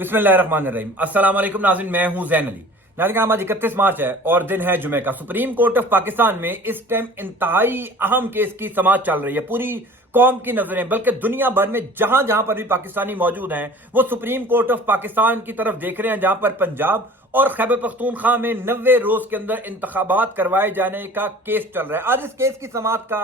बिस्मिल्लाहिर्रहमानिर्रहीम। अस्सलाम वालेकुम नाज़रीन, मैं हूं ज़ैन अली। नाज़रीन, आज 31 मार्च है और दिन है जुमे का। सुप्रीम कोर्ट ऑफ पाकिस्तान में इस टाइम इंतहाई अहम केस की समाअत चल रही है। पूरी कौम की नजरें बल्कि दुनिया भर में जहां जहां पर भी पाकिस्तानी मौजूद हैं वो सुप्रीम कोर्ट ऑफ पाकिस्तान की तरफ देख रहे हैं, जहां पर पंजाब और खैबर पख्तूनख्वा में 90 रोज के अंदर इंतखाबात करवाए जाने का केस चल रहा है। आज इस केस की समाअत का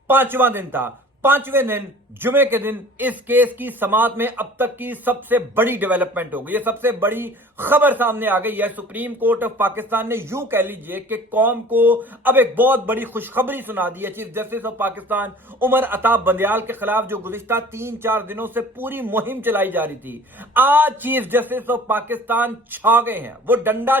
5वां दिन था। 5वें दिन जुमे के दिन इस केस की समाअत में अब तक की सबसे बड़ी डेवलपमेंट हो गई है, सबसे बड़ी खबर सामने आ गई है। सुप्रीम कोर्ट ऑफ पाकिस्तान ने यूं कह लीजिए कि कौम को अब एक बहुत बड़ी खुशखबरी सुना दी है। Chief justice of Pakistan Umar Ata Bandial के खिलाफ जो गुज़िश्ता 3-4 दिनों से पूरी मुहिम चलाई जा रही थी, आज चीफ जस्टिस ऑफ पाकिस्तान छा गए हैं। वो डंडा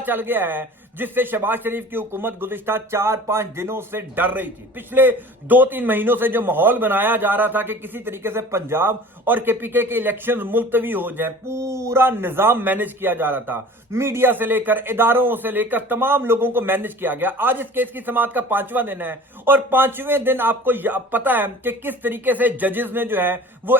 चल गया है जिससे शहबाज शरीफ की हुकूमत गुज़िश्ता 4-5 दिनों से डर रही थी। पिछले 2-3 महीनों से जो माहौल बनाया जा रहा था कि किसी तरीके से पंजाब और केपीके के इलेक्शन मुलतवी हो जाए, पूरा निजाम मैनेज किया जा रहा था। मीडिया से लेकर इदारों से लेकर तमाम लोगों को मैनेज किया गया। आज इस केस की समाअत का 5वां दिन है और 5वें दिन आपको पता है कि किस तरीके से जजेस ने जो है वो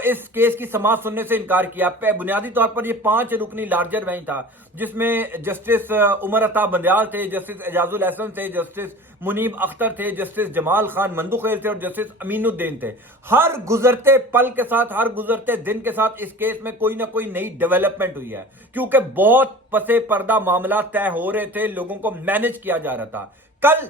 इस केस की समाअत सुनने से इनकार किया। बुनियादी तौर पर ये 5 रुकनी लार्जर बेंच था जिसमें जस्टिस उमर अताब बंदयाल थे, जस्टिस एजाजुल एहसन थे, जस्टिस मुनीब अख्तर थे, जस्टिस जमाल खान मंदुखेल थे और जस्टिस अमीनुद्दीन थे। हर गुजरते पल के साथ, हर गुजरते दिन के साथ इस केस में कोई ना कोई नई डेवलपमेंट हुई है, क्योंकि बहुत पसे पर्दा मामला तय हो रहे थे, लोगों को मैनेज किया जा रहा था। कल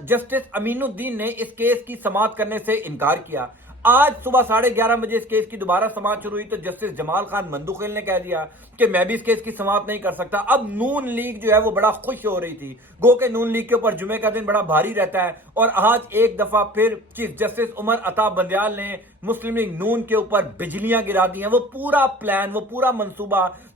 जस्टिस अमीनुद्दीन ने इस केस की समाअत करने से इनकार किया। आज सुबह 11:30 बजे इस केस की दोबारा समाअत शुरू हुई तो जस्टिस जमाल खान मंदुखेल ने कह दिया कि मैं भी इस केस की समाअत नहीं कर सकता। अब नून लीग जो है वो बड़ा खुश हो रही थी, गो के नून लीग के ऊपर जुमे का दिन बड़ा भारी रहता है और आज एक दफा फिर चीफ जस्टिस उमर अताब बंदयाल ने मुस्लिम लीग नून के ऊपर बिजलियां गिरा दी हैं। वो पूरा प्लान, वो पूरा मंसूबा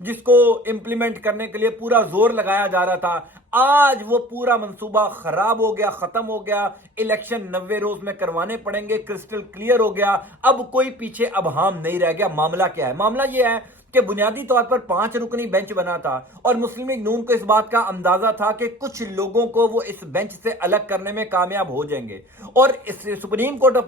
जिसको इंप्लीमेंट करने के लिए पूरा जोर लगाया जा रहा था, आज वो पूरा मंसूबा खराब हो गया, खत्म हो गया। इलेक्शन 90 रोज में करवाने पड़ेंगे, क्रिस्टल क्लियर हो गया। अब कोई पीछे अबहाम नहीं रह गया। मामला क्या है? मामला ये है कि बुनियादी तौर पर 5 रुकनी बेंच बना था और मुस्लिम लीग नून को इस बात का अंदाजा था कि कुछ लोगों को वो इस बेंच से अलग करने में कामयाब हो जाएंगे और इस सुप्रीम कोर्ट ऑफ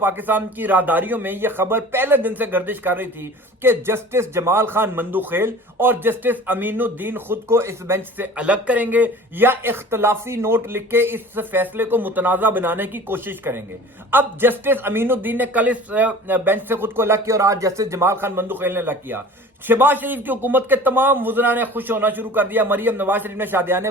पाकिस्तान की राहदारियों में यह खबर पहले दिन से गर्दिश कर रही थी कि जस्टिस जमाल खान मंदुखेल और जस्टिस अमीनुद्दीन खुद को इस बेंच से अलग करेंगे या इख्तलाफी नोट लिख के इस फैसले को मुतनाज़ा बनाने की कोशिश करेंगे। अब जस्टिस अमीनुद्दीन ने कल इस बेंच से खुद को अलग किया और आज जस्टिस जमाल खान मंदुखेल ने अलग किया। शहबाज शरीफ की हुकूमत के तमाम वुज़रा ने खुश होना शुरू कर दिया। मरियम नवाज शरीफ ने शादियाने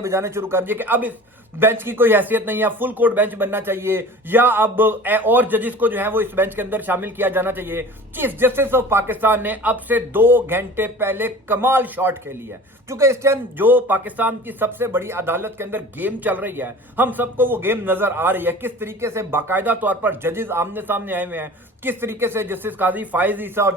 बजाने शुरू कर दिए कि अब इस बेंच की कोई हैसियत नहीं है, फुल कोर्ट बेंच बनना चाहिए या अब और जजेस को जो है वो इस बेंच के अंदर शामिल किया जाना चाहिए। चीफ जस्टिस ऑफ पाकिस्तान ने अब से 2 घंटे पहले कमाल शॉट खेली है, क्योंकि इस टाइम जो पाकिस्तान की सबसे बड़ी अदालत के अंदर गेम चल रही है, हम सबको वो गेम नजर आ रही है। किस तरीके से बाकायदा तौर पर जजेस आमने सामने आए हुए हैं, किस तरीके से जस्टिस काजी फायज ईसा और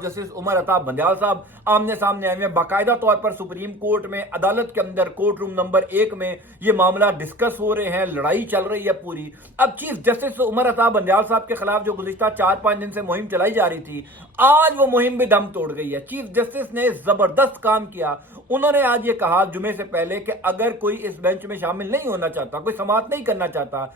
जस्टिस उमर अताब बंदयाल साहब आमने सामने आए हुए हैं। बाकायदा तौर पर सुप्रीम कोर्ट में, अदालत के अंदर, कोर्ट रूम नंबर 1 में ये मामला डिस्कस हो रहे हैं, लड़ाई चल रही है पूरी। अब चीफ जस्टिस उमर अताब बंदयाल साहब के खिलाफ जो गुज़िश्ता 4-5 दिन से मुहिम चलाई जा रही थी, आज वो मुहिम भी दम तोड़ गई है। चीफ जस्टिस ने जबरदस्त काम किया। उन्होंने आज ये कहा जुमे से पहले कि अगर कोई इस बेंच में शामिल नहीं होना चाहता, कोई समाअत नहीं करना चाहता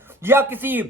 या किसी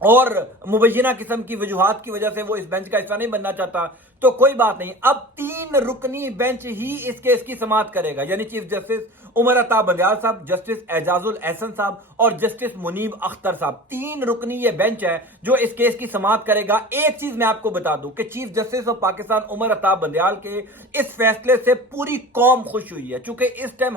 और मुबैना किस्म की वजूहात की वजह से वो इस बेंच का हिस्सा नहीं बनना चाहता, तो कोई बात नहीं। अब 3 रुकनी बेंच ही इस केस की समाअत करेगा, यानी चीफ जस्टिस उमर अताब बंदयाल साहब, जस्टिस एजाजुल एहसन साहब और जस्टिस मुनीब अख्तर साहब। 3 रुकनी ये बेंच है जो इस केस की समाअत करेगा। एक चीज मैं आपको बता दूं कि chief justice of Pakistan Umar Ata Bandial के इस फैसले से पूरी कौम खुश हुई है, क्योंकि इस टाइम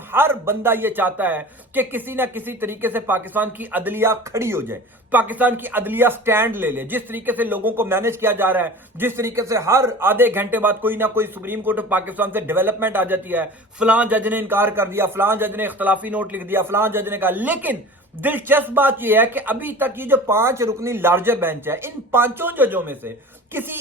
हर बंदा ये चाहता है कि किसी ना किसी तरीके से पाकिस्तान की अदलिया खड़ी हो जाए, पाकिस्तान की अदलिया स्टैंड ले ले। जिस तरीके से लोगों को मैनेज किया जा रहा है, जिस तरीके से हर आधे घंटे बाद कोई ना कोई सुप्रीम कोर्ट ऑफ पाकिस्तान से डेवलपमेंट आ जाती है, फलां जज ने इनकार कर दिया, फलां जज ने इख्तलाफी नोट लिख दिया, फलां जज ने कहा। लेकिन दिलचस्प बात यह है कि अभी तक ये जो 5 रुकनी लार्जर बेंच है, इन 5 जजों में से किसी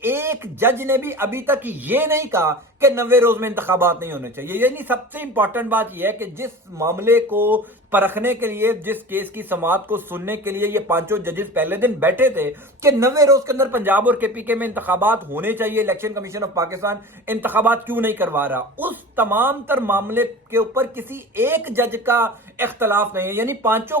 एक जज ने भी अभी तक ये नहीं कहा कि 90 रोज में इंतखाबात नहीं होने चाहिए। यानी सबसे इंपॉर्टेंट बात यह है कि जिस मामले को परखने के लिए, जिस केस की समाअत को सुनने के लिए ये 5 जजेस पहले दिन बैठे थे कि 90 रोज के अंदर पंजाब और केपीके में इंतखाबात होने चाहिए, इलेक्शन कमीशन ऑफ पाकिस्तान इंतखाबात क्यों नहीं करवा रहा, उस तमाम तर मामले के ऊपर किसी एक जज का इख्तलाफ नहीं है। यानी 5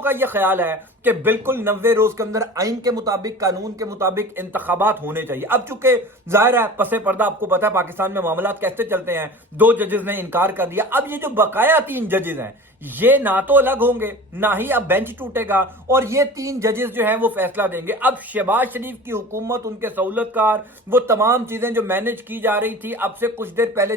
का यह ख्याल है कि बिल्कुल 90 रोज के अंदर आइन के मुताबिक, कानून के मुताबिक इंतखाबात होने चाहिए। अब चूंकि जाहिर है पसे पर्दा आपको पता है पाकिस्तान में मामला کیسے چلتے ہیں. 2 ججز نے انکار کر دیا. اب یہ جو بقایا 3 ججز ہیں یہ نہ تو الگ ہوں گے نہ ہی اب بینچ ٹوٹے گا, اور یہ 3 ججز جو ہیں وہ فیصلہ دیں گے. اب شہباز شریف کی حکومت, ان کے سہولت کار, وہ تمام چیزیں جو مینج کی جا رہی تھی, اب سے کچھ دیر پہلے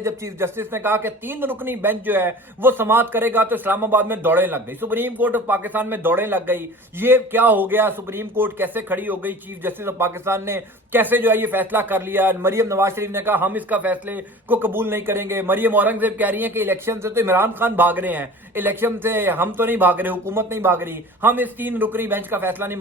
جب چیف جسٹس نے کہا کہ 3 رکنی بینچ جو ہے وہ سماعت کرے گا تو اسلام آباد میں دوڑیں لگ گئی, سپریم کورٹ آف پاکستان میں دوڑیں لگ گئی. یہ کیا ہو گیا, سپریم کورٹ کیسے کھڑی ہو گئی, چیف جسٹس آف پاکستان نے کیسے جو ہے یہ فیصلہ کر لیا. مریم نواز شریف نے کہا ہم اس کا فیصلے کو قبول نہیں کریں گے. مریم اورنگزیب کہہ رہی ہیں کہ الیکشن سے تو عمران خان بھاگ رہے ہیں, الیکشن سے ہم تو نہیں بھاگ رہے, حکومت نہیں بھاگ رہی, ہم اس 3 رکنی بینچ کا فیصلہ نہیں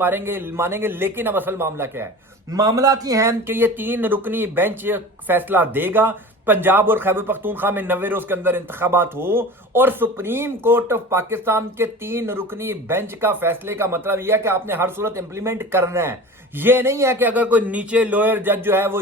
مانیں گے. لیکن اب اصل معاملہ کیا ہے؟ معاملہ کی ہے کہ یہ 3 رکنی بینچ فیصلہ دے گا پنجاب اور خیبر پختونخوا میں 90 روز کے اندر انتخابات ہو, اور سپریم کورٹ آف پاکستان کے 3 رکنی بینچ کا فیصلے کا مطلب یہ ہے کہ آپ نے ہر صورت امپلیمنٹ کرنا ہے. یہ نہیں ہے کہ اگر کوئی نیچے لوئر جج جو ہے وہ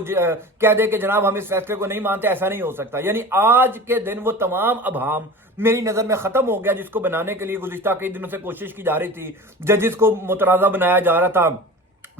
کہہ دے کہ جناب ہم اس فیصلے کو نہیں مانتے, ایسا نہیں ہو سکتا. یعنی آج کے دن وہ تمام ابہام میری نظر میں ختم ہو گیا جس کو بنانے کے لیے گزشتہ کئی دنوں سے کوشش کی جا رہی تھی. ججز کو متنازع بنایا جا رہا تھا,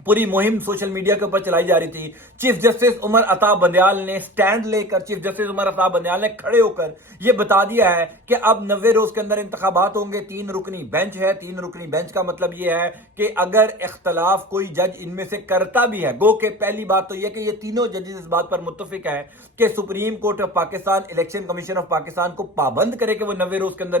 پوری مہم سوشل میڈیا کے اوپر چلائی جا رہی تھی. چیف جسٹس عمر عطا بندیال نے سٹینڈ لے کر, چیف جسٹس عمر عطا بندیال نے کھڑے ہو کر یہ بتا دیا ہے کہ اب 90 روز کے اندر انتخابات ہوں گے. 3 رکنی بینچ ہے. 3 رکنی بینچ کا مطلب یہ ہے کہ اگر اختلاف کوئی جج ان میں سے کرتا بھی ہے, گو کہ پہلی بات تو یہ کہ یہ تینوں ججز اس بات پر متفق ہے کہ supreme court of Pakistan election commission of Pakistan کو پابند کرے کہ وہ 90 روز کے اندر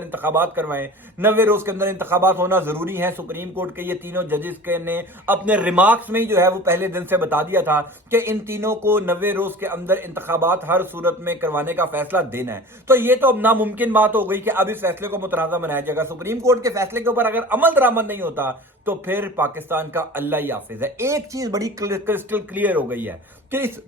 انتخابات کروائیں. 90 روز کے اندر انتخابات ہونا ضروری ہے. سپریم کورٹ کے یہ تینوں ججز کے نے اپنے ریمارکس میں جو ہے وہ پہلے دن سے بتا دیا تھا کہ ان تینوں کو 90 روز کے اندر انتخابات ہر صورت میں کروانے کا فیصلہ دینا ہے. تو یہ تو اب ناممکن بات ہو گئی کہ اب اس فیصلے کو متنازع بنایا جائے گا. سپریم کورٹ کے فیصلے کے اوپر اگر عمل درآمد نہیں ہوتا تو پھر پاکستان کا اللہ ہی حافظ ہے. ایک چیز بڑی کرسٹل کلیئر ہو گئی ہے کہ اس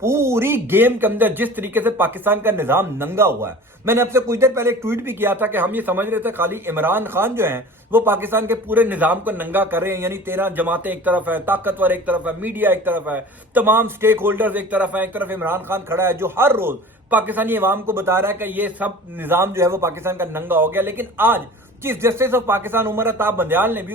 پوری گیم کے اندر جس طریقے سے پاکستان کا نظام ننگا ہوا ہے, میں نے اب سے کچھ دیر پہلے ایک ٹویٹ بھی کیا تھا کہ ہم یہ سمجھ رہے تھے خالی عمران خان جو ہیں وہ پاکستان کے پورے نظام کو ننگا کر رہے ہیں. یعنی 13 جماعتیں ایک طرف ہیں, طاقتور ایک طرف ہے, میڈیا ایک طرف ہے, تمام سٹیک ہولڈرز ایک طرف ہیں, ایک طرف عمران خان کھڑا ہے جو ہر روز پاکستانی عوام کو بتا رہا ہے کہ یہ سب نظام جو ہے وہ پاکستان کا ننگا ہو گیا. لیکن آج chief justice of Pakistan Umar Ata Bandial نے بھی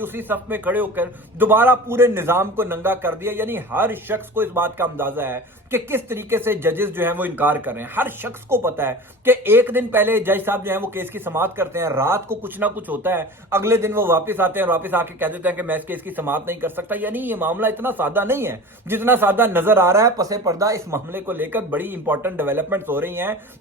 اسی صف میں کھڑے ہو کر دوبارہ پورے نظام کو ننگا کر دیا. یعنی ہر شخص کو اس بات کا اندازہ ہے کہ کس طریقے سے ججز جو ہیں وہ انکار کر رہے ہیں. ہر شخص کو پتا ہے کہ ایک دن پہلے جج صاحب جو ہیں وہ کیس کی سماعت کرتے ہیں, رات کو کچھ نہ کچھ ہوتا ہے, اگلے دن وہ واپس آتے ہیں اور واپس آ کے کہہ دیتے ہیں کہ میں اس کیس کی سماعت نہیں کر سکتا. یعنی یہ معاملہ اتنا سادہ نہیں ہے جتنا سادہ نظر آ رہا ہے. پس پردہ اس معاملے کو لے کر بڑی امپورٹنٹ ڈیولپمنٹس ہو رہی ہیں,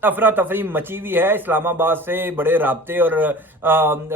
افراتفری مچی ہوئی ہے, اسلام آباد سے بڑے رابطے اور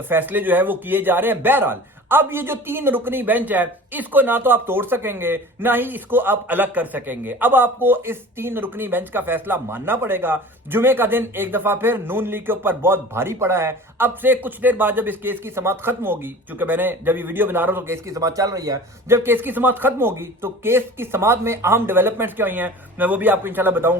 فیصلے جو ہے وہ کیے جا رہے ہیں. بہرحال اب یہ جو 3 رکنی بینچ ہے اس کو نہ تو آپ توڑ سکیں گے نہ ہی اس کو آپ الگ کر سکیں گے. اب آپ کو اس 3 رکنی بینچ کا فیصلہ ماننا پڑے گا. جمعے کا دن ایک دفعہ پھر نون لیگ کے اوپر بہت بھاری پڑا ہے. اب سے کچھ دیر بعد جب اس کیس کی سماعت ختم ہوگی, چونکہ میں نے جب یہ ویڈیو بنا رہا ہوں تو کیس کی سماعت چل رہی ہے, جب کیس کی سماعت ختم ہوگی تو کیس کی سماعت میں اہم ڈیولپمنٹس کیا ہوئی ہیں میں وہ بھی آپ کو انشاءاللہ بتاؤں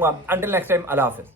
گا. انٹل نیکسٹ ٹائم, اللہ حافظ.